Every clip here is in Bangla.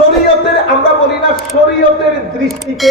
শরীয়তের, আমরা বলি না শরীয়তের দৃষ্টিতে,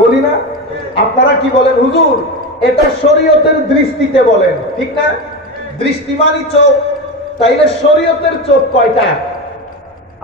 বলি না? আপনারা কি বলেন হুজুর এটা শরীয়তের দৃষ্টিতে বলেন, ঠিক না? দৃষ্টিমানি চোখ, তাইলে শরীয়তের চোখ কয়টা?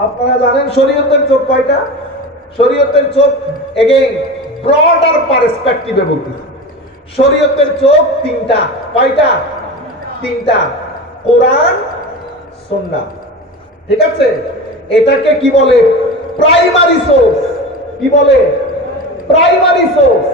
আপনারা জানেন শরীয়তের চোখ কয়টা? শরীয়তের চোখ এগেইন ব্রডার পার্সপেক্টিভে বলতেছি, শরীয়তের চোখ তিনটা। কয়টা? তিনটা। কোরআন, সুন্নাহ, ঠিক আছে? এটাকে কি বলে? Primary source. কি বলে? Primary source.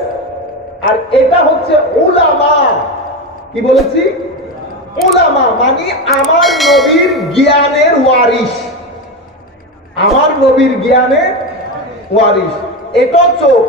আর এটা হচ্ছে উলামা। কি বলেছি? উলামা মানে আমার নবীর জ্ঞানের ওয়ারিশ, আমার নবীর জ্ঞানের ওয়ারিশ। এটা চোখ,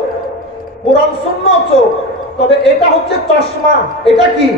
কোরআন সুন্নাহ চোখ। তবে এটা হচ্ছে চশমা। এটা কি?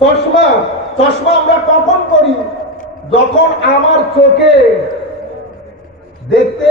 চশমা। চশমা আমরা কখন করি? যখন আমার চোখে দেখতে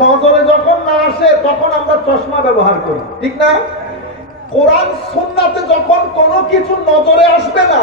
নজরে যখন না আসে তখন আমরা চশমা ব্যবহার করি, ঠিক না? কোরআন সুন্নাতে যখন কোনো কিছু নজরে আসবে না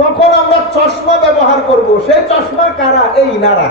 তখন আমরা চশমা ব্যবহার করব। সেই চশমা কারা? এই ইনারা।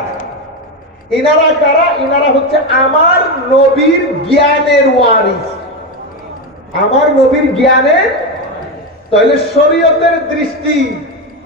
ইনারা কারা? ইনারা হচ্ছে আমার নবীর জ্ঞানের ওয়ারিস, আমার নবীর জ্ঞানের। তাহলে শরীয়তের দৃষ্টি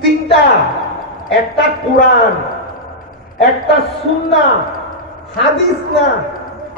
তিনটা, একটা কোরআন, একটা সুন্নাহ, হাদিস না।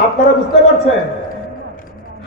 আপনারা বুঝতে পারছেন?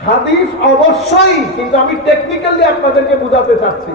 হাদিস অবশ্যই, কিন্তু আমি টেকনিক্যালি আপনাদেরকে বোঝাতে চাচ্ছি,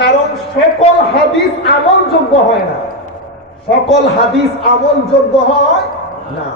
কারণ সকল হাদিস আমলযোগ্য হয় না, সকল হাদিস আমলযোগ্য হয় না।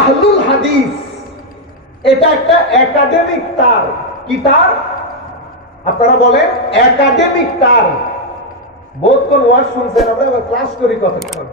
আহলুল হাদিস এটা একটা একাডেমিক টার্ম। কি টার্ম? আপনারা বলেন একাডেমিক টার্ম। বহুত কোন ওয়াজ শুনছেন, আমরা ক্লাস করি কতক্ষণ,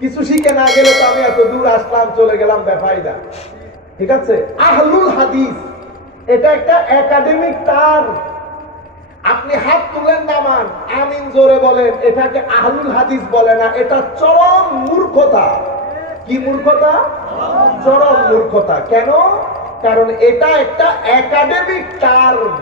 কিছু শিখে না গেলে তো আমি এত দূর আসলাম, চলে গেলাম বেফায়দা, ঠিক আছে? আহলুল হাদিস এটা একটা একাডেমিক টার্ম। আপনি হাত তুলেন নামান, আমিন জোরে বলেন, এটাকে আহলুল হাদিস বলে না। এটা চরম মূর্খতা। কি মূর্খতা? চরম মূর্খতা। কেন? কারণ এটা একটা একাডেমিক টার্ম।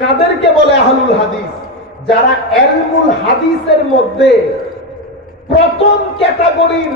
কাদেরকে বলে আহলুল হাদিস? যারা ইলমুল হাদিসের মধ্যে প্রথম ক্যাটাগরির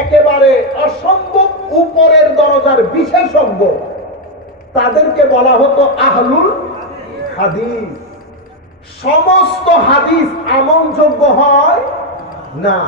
একেবারে অসম্ভব উপরের দরজার বিশেষজ্ঞ, তাদেরকে বলা হতো আহলুল হাদিস। সমস্ত হাদিস আমলযোগ্য হয় না,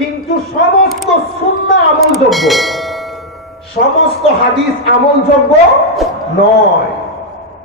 কিন্তু সমস্ত সুন্নাহ আমলযোগ্য। সমস্ত হাদিস আমলযোগ্য নয়।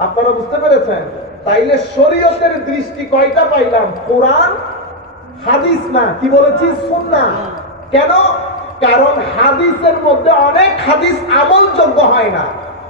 আপনারা বুঝতে পেরেছেন? তাইলে শরীয়তের দৃষ্টি কয়টা পাইলাম? কোরআন, হাদিস না, কি বলেছি? সুন্নাহ। কেন? কারণ হাদিসের মধ্যে অনেক হাদিস আমলযোগ্য হয় না।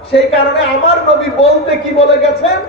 সেই কারণে আমার নবী বলতে কি বলে গেছেন?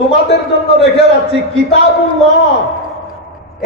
তোমাদের জন্য রেখে যাচ্ছি কিতাবুল্লাহ,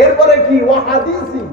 এরপরে কি? ওয়া হাদিসি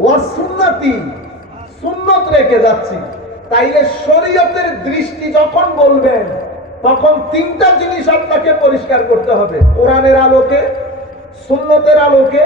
ওয়া সুন্নতি, সুন্নত রেখে যাচ্ছি। তাইলে শরীয়তের দৃষ্টি যখন বলবেন তখন তিনটা জিনিস আপনাকে পরিষ্কার করতে হবে, কোরআনের আলোকে, সুন্নতের আলোকে,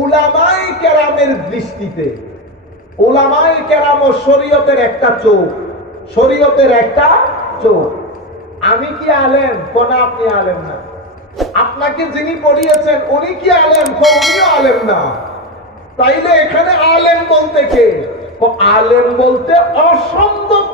উলামায়ে কেরামের দৃষ্টিতে। উলামায়ে কেরাম ও শরীয়তের একটা চোখ, শরীয়তের একটা চোখ। আমি কি আলেম? কোন আপনি আলেম না। আপনাকে যিনি পড়িয়েছেন উনি কি আলেম? উনিও আলেম না। তাইলে এখানে আলেম বলতে কে? আলেম বলতে অসম্ভব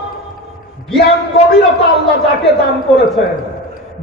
জ্ঞান গভীরতা আল্লাহ যাকে দান করেছেন,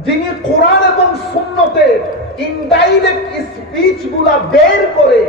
যিনি কোরআন এবং সুন্নতের ইনডাইরেক্ট স্পিচ গুলা বের করে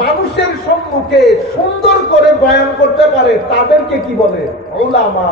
মানুষের সম্মুখে সুন্দর করে বয়ান করতে পারে, তাদেরকে কি বলে? উলামা।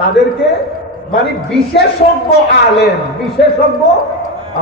তাদেরকে মানে বিশেষজ্ঞ আলেম, বিশেষজ্ঞ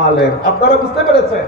আলেম। আপনারা বুঝতে পেরেছেন?